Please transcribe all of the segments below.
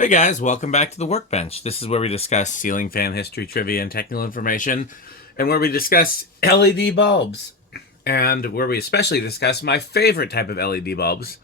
Hey guys, welcome back to the Workbench. This is where we discuss ceiling fan history, trivia, and technical information, and where we discuss LED bulbs, and where we especially discuss my favorite type of LED bulbs,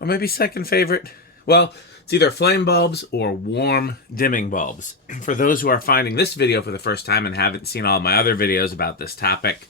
or maybe second favorite. Well, it's either flame bulbs or warm dimming bulbs. For those who are finding this video for the first time and haven't seen all my other videos about this topic,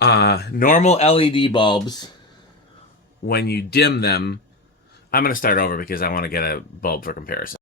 normal LED bulbs, when you dim them, I'm going to start over because I want to get a bulb for comparison.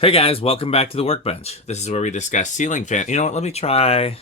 Hey guys, welcome back to the Workbench. This is where we discuss ceiling fan. You know what? Let's try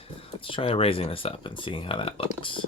raising this up and seeing how that looks.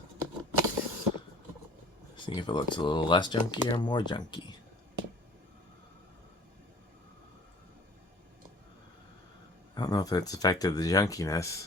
See if it looks a little less junky or more junky. I don't know if it's affected the junkiness,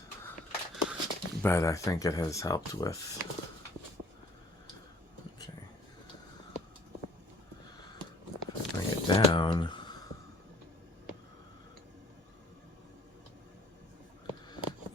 but I think it has helped with. Okay. Bring it down.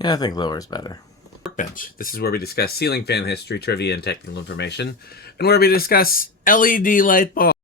Yeah, I think lower is better. Workbench. This is where we discuss ceiling fan history, trivia, and technical information, and where we discuss LED light bulbs.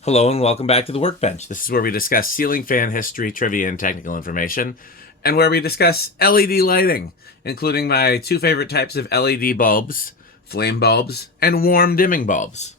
Hello and welcome back to the Workbench. This is where we discuss ceiling fan history, trivia, and technical information, and where we discuss LED lighting, including my two favorite types of LED bulbs, flame bulbs, and warm dimming bulbs.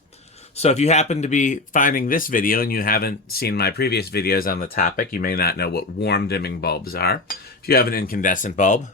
So if you happen to be finding this video and you haven't seen my previous videos on the topic, you may not know what warm dimming bulbs are. If you have an incandescent bulb,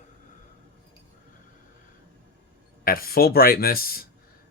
at full brightness,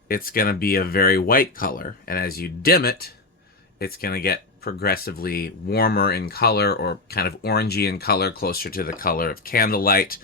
it's going to be a very white color. And as you dim it, it's going to get progressively warmer in color, or kind of orangey in color, closer to the color of candlelight.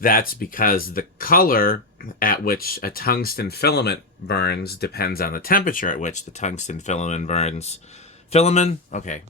That's because the color at which a tungsten filament burns depends on the temperature at which the tungsten filament burns. Filament? Okay.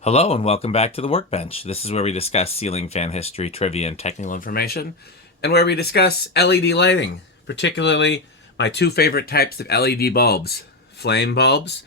Hello and welcome back to the Workbench. This is where we discuss ceiling fan history, trivia, and technical information, and where we discuss LED lighting, particularly my two favorite types of LED bulbs, flame bulbs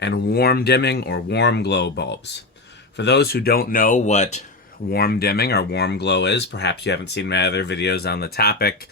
and warm dimming or warm glow bulbs. For those who don't know what warm dimming or warm glow is, perhaps you haven't seen my other videos on the topic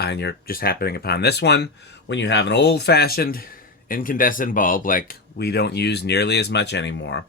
and you're just happening upon this one. When you have an old-fashioned incandescent bulb, like we don't use nearly as much anymore,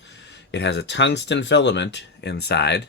it has a tungsten filament inside,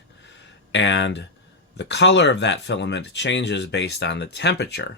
and the color of that filament changes based on the temperature.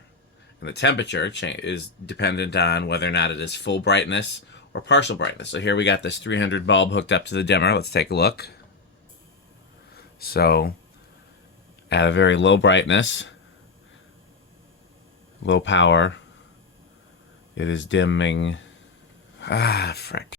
And the temperature is dependent on whether or not it is full brightness or partial brightness. So here we got this 300 bulb hooked up to the dimmer. Let's take a look. So at a very low brightness, low power, it is dimming. Frick.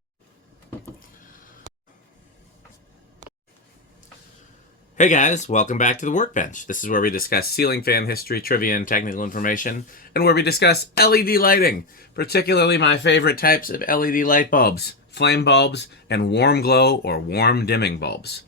Hey guys, welcome back to the Workbench. This is where we discuss ceiling fan history, trivia, and technical information, and where we discuss LED lighting, particularly my favorite types of LED light bulbs, flame bulbs, and warm glow or warm dimming bulbs.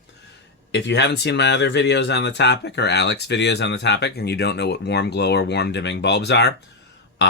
If you haven't seen my other videos on the topic, or Alex's videos on the topic, and you don't know what warm glow or warm dimming bulbs are,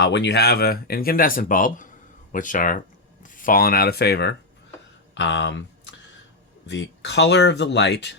when you have an incandescent bulb, which are fallen out of favor, the color of the light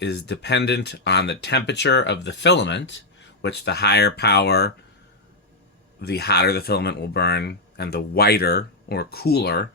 is dependent on the temperature of the filament, which the higher power, the hotter the filament will burn, and the whiter or cooler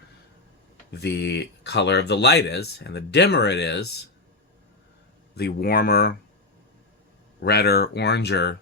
the color of the light is, and the dimmer it is, the warmer, redder, oranger,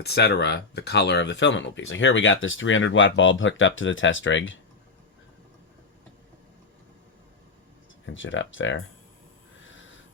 etc., the color of the filament will be. So here we got this 300 watt bulb hooked up to the test rig. Inch it up there.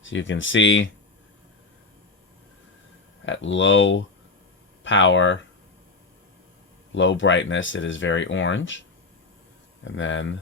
So you can see at low power, low brightness, it is very orange. And then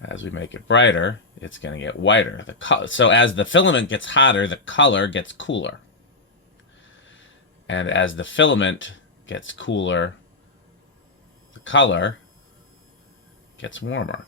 as we make it brighter, it's going to get whiter. So as the filament gets hotter, the color gets cooler. And as the filament gets cooler, the color gets warmer.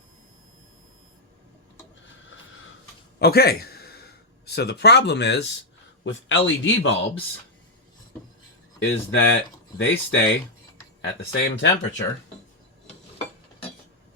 Okay, so the problem is with LED bulbs is that they stay at the same temperature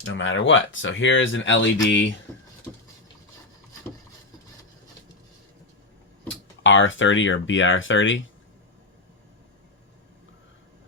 no matter what. So here is an LED R30 or BR30. I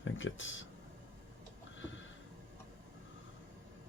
think it's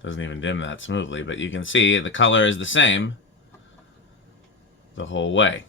Doesn't even dim that smoothly, but you can see the color is the same the whole way.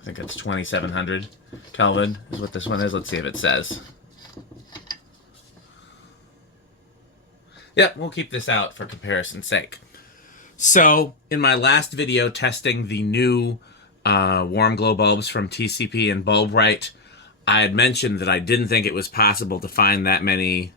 I think it's 2700 Kelvin is what this one is. Let's see if it says. Yep, we'll keep this out for comparison's sake. So, in my last video testing the new warm glow bulbs from TCP and Bulbrite, I had mentioned that I didn't think it was possible to find that many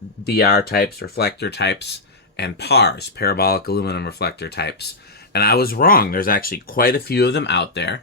BR types, reflector types, and PARs, parabolic aluminum reflector types. And I was wrong. There's actually quite a few of them out there.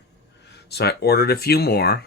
So I ordered a few more,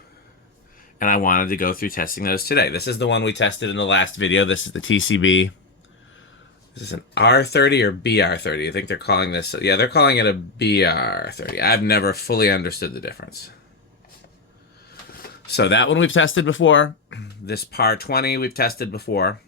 and I wanted to go through testing those today. This is the one we tested in the last video. This is the TCB. This is an R30 or BR30. I think they're calling this, yeah, they're calling it a BR30. I've never fully understood the difference. So that one we've tested before. This PAR 20 we've tested before.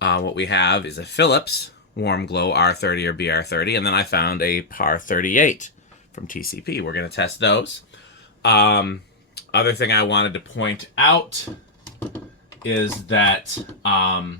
What we have is a Philips warm glow R30 or BR30, and then I found a PAR 38 from TCP. We're going to test those. Other thing I wanted to point out is that, okay,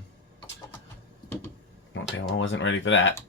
well, I wasn't ready for that.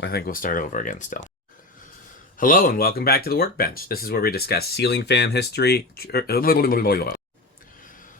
I think we'll start over again still. Hello and welcome back to the Workbench. This is where we discuss ceiling fan history.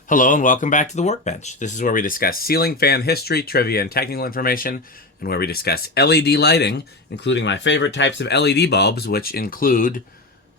Hello and welcome back to the Workbench. This is where we discuss ceiling fan history, trivia, and technical information, and where we discuss LED lighting, including my favorite types of LED bulbs, which include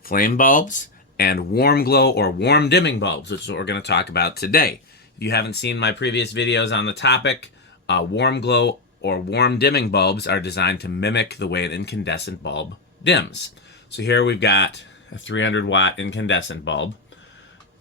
flame bulbs and warm glow or warm dimming bulbs, which is what we're going to talk about today. If you haven't seen my previous videos on the topic, warm glow or warm dimming bulbs are designed to mimic the way an incandescent bulb dims. So here we've got a 300 watt incandescent bulb,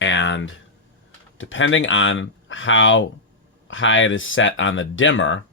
and depending on how high it is set on the dimmer,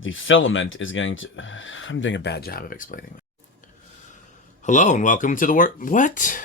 the filament is going to... I'm doing a bad job of explaining that. Hello and welcome to the What?